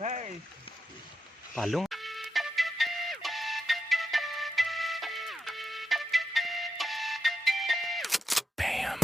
guys. Palung. Bam.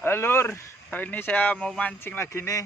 Halo lur, kali ini saya mau mancing lagi nih.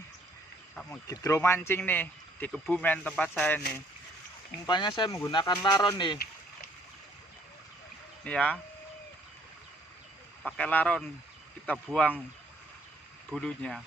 Mau hidro mancing nih di Kebumen tempat saya nih. Umpannya saya menggunakan laron nih. Nih ya. Pakai laron kita buang bulunya.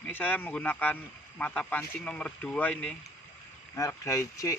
Ini saya menggunakan mata pancing nomor 2 ini, merek Daichi.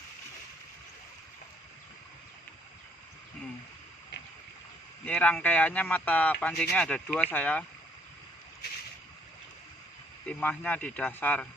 Ini rangkaiannya mata pancingnya ada 2 saya. Timahnya di dasar.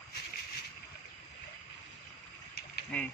Nih.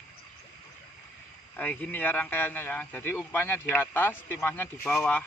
Kayak gini ya rangkaiannya ya. Jadi umpannya di atas, timahnya di bawah.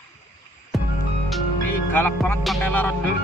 Ini galak banget pakai laron lur.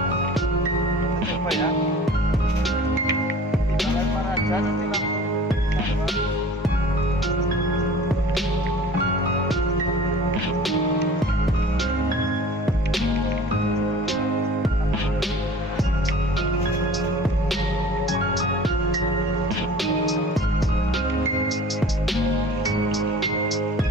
Coba ya. Kita lempar aja nanti langsung.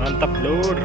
Mantap lur.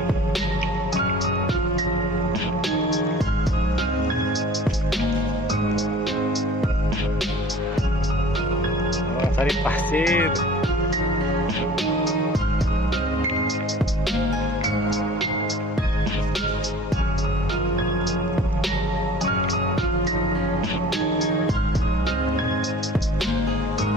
Oh, cari pasir.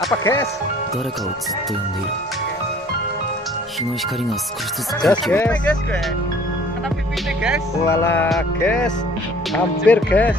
Apa guys? 誰かをずっと呼んでいる。日の光が少しずつ Gas 空気を guys. Kena pipinya guys. Walah guys. Hampir guys.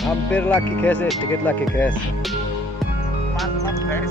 Hampir lagi guys, sedikit lagi guys. Mantap guys.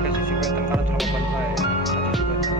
Kasih si benteng karena cuma bantai. Kasih si benteng.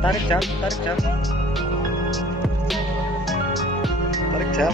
Tarik jam, tarik jam. Tarik jam.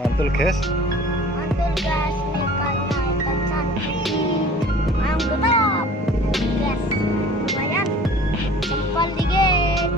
Mantul guys. Mantul guys, nih ikannya ikan cantik. Mantap guys, lumayan sempal dikit.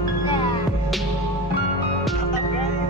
Mantap guys.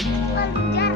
Sempal bujar.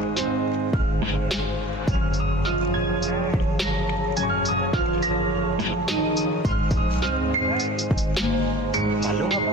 Palung apa?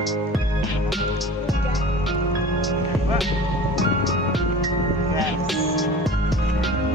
Guys,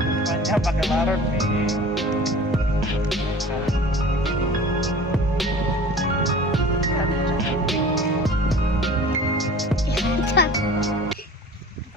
umpannya pakai laron nih.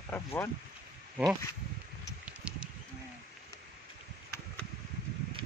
Rebon. Oh,